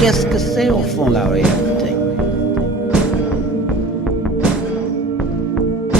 Qu'est-ce que c'est au fond la réalité?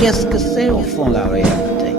Qu'est-ce que c'est au fond la réalité?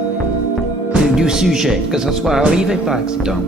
Du sujet, que ce soit arrivé par accident.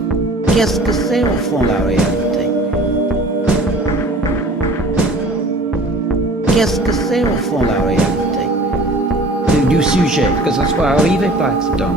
Qu'est-ce que c'est au fond la réalité? Qu'est-ce que c'est au fond la réalité? Du sujet, que ce soit arrivé par accident.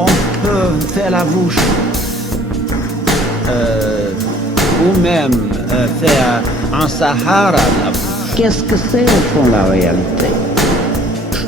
On peut faire la bouche ou même faire un Sahara de la bouche. Qu'est-ce que c'est au fond la réalité?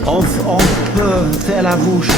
On peut faire la bouche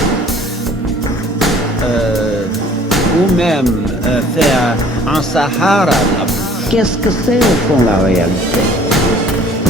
ou même faire un Sahara de la bouche. Qu'est-ce que c'est au fond la réalité?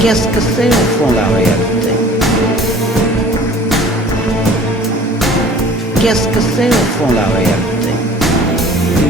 Qu'est-ce que c'est au fond la réalité? Qu'est-ce que c'est au fond la réalité?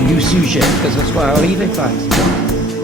Du sujet, que ce soit arrivé par accident.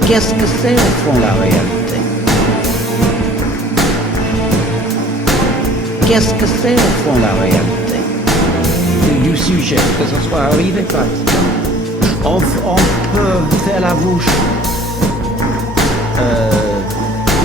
Qu'est-ce que c'est au fond la réalité? Qu'est-ce que c'est au fond la réalité? Du sujet, que ce soit arrivé par accident. On peut faire la bouche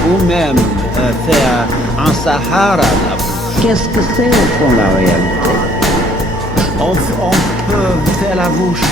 ou même faire un Sahara de la bouche. Qu'est-ce que c'est au fond la réalité? On peut faire la bouche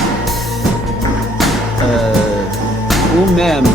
ou même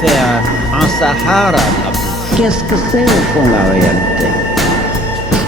faire un Sahara de la bouche. Qu'est-ce que c'est au fond la réalité?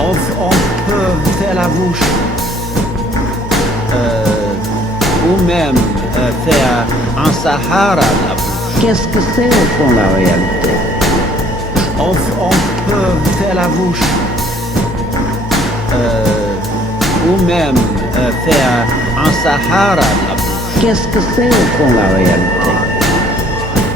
On peut faire la bouche ou même faire un Sahara de la bouche. Qu'est-ce que c'est au fond la réalité? On peut faire la bouche ou même faire un Sahara de la bouche. Qu'est-ce que c'est au fond la réalité?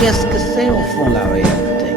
Qu'est-ce que c'est au fond la réalité?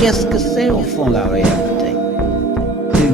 Qu'est-ce que c'est au fond la réalité?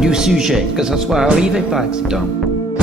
Du sujet, que ce soit arrivé par accident.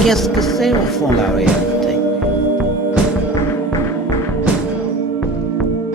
Qu'est-ce que c'est au fond la réalité?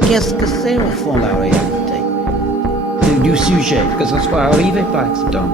Qu'est-ce que c'est au fond la réalité? Du sujet, que ce soit arrivé par accident.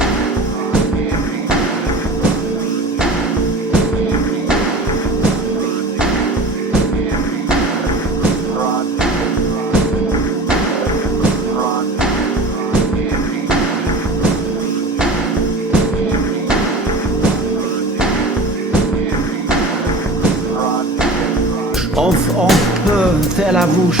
On peut faire la bouche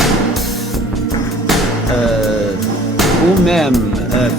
ou même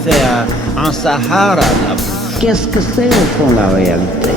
faire un Sahara de la bouche. Qu'est-ce que c'est au fond la réalité?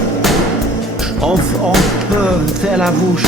On peut faire la bouche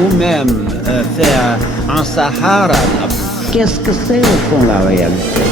ou même faire un Sahara de la bouche. Qu'est-ce que c'est au fond la réalité?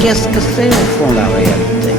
Qu'est-ce que c'est au fond la réalité?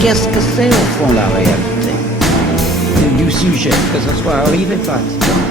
Qu'est-ce que c'est au fond la réalité? Du sujet, que ce soit arrivé par accident.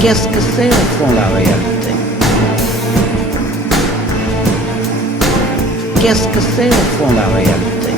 Qu'est-ce que c'est au fond la réalité? Qu'est-ce que c'est au fond la réalité?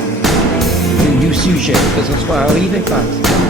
Du sujet, que ce soit arrivé par accident.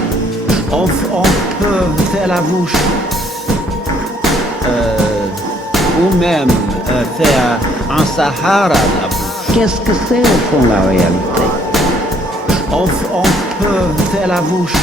On peut faire la bouche ou même faire un Sahara de la bouche. Qu'est-ce que c'est au fond la réalité? On peut faire la bouche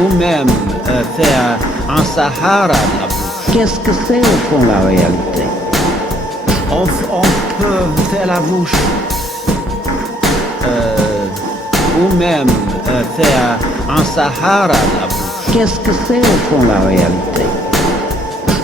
ou même faire un Sahara de la bouche. Qu'est-ce que c'est au fond la réalité? On peut faire la bouche ou même faire un Sahara de la bouche. Qu'est-ce que c'est au fond la réalité?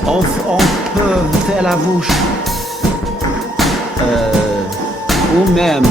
On peut faire la bouche ou même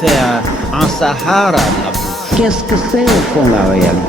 faire un Sahara de la bouche. Qu'est-ce que c'est au fond la réalité?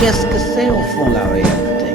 Qu'est-ce que c'est au fond la réalité?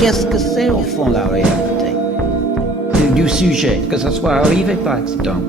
Qu'est-ce que c'est au fond la réalité? Du sujet, que ça soit arrivé par accident.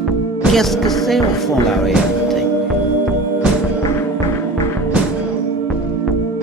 Qu'est-ce que c'est au fond la réalité?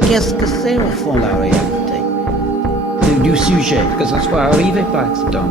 Qu'est-ce que c'est au fond la réalité? Du sujet, que ça soit arrivé par accident.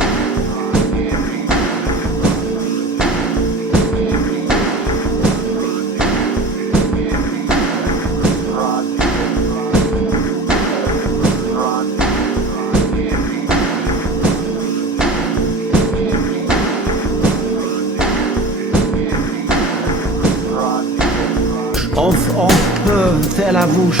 On peut faire la bouche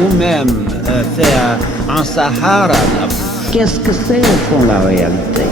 ou même faire un Sahara de la bouche. Qu'est-ce que c'est au fond la réalité?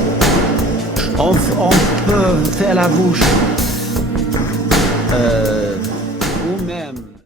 On peut faire la bouche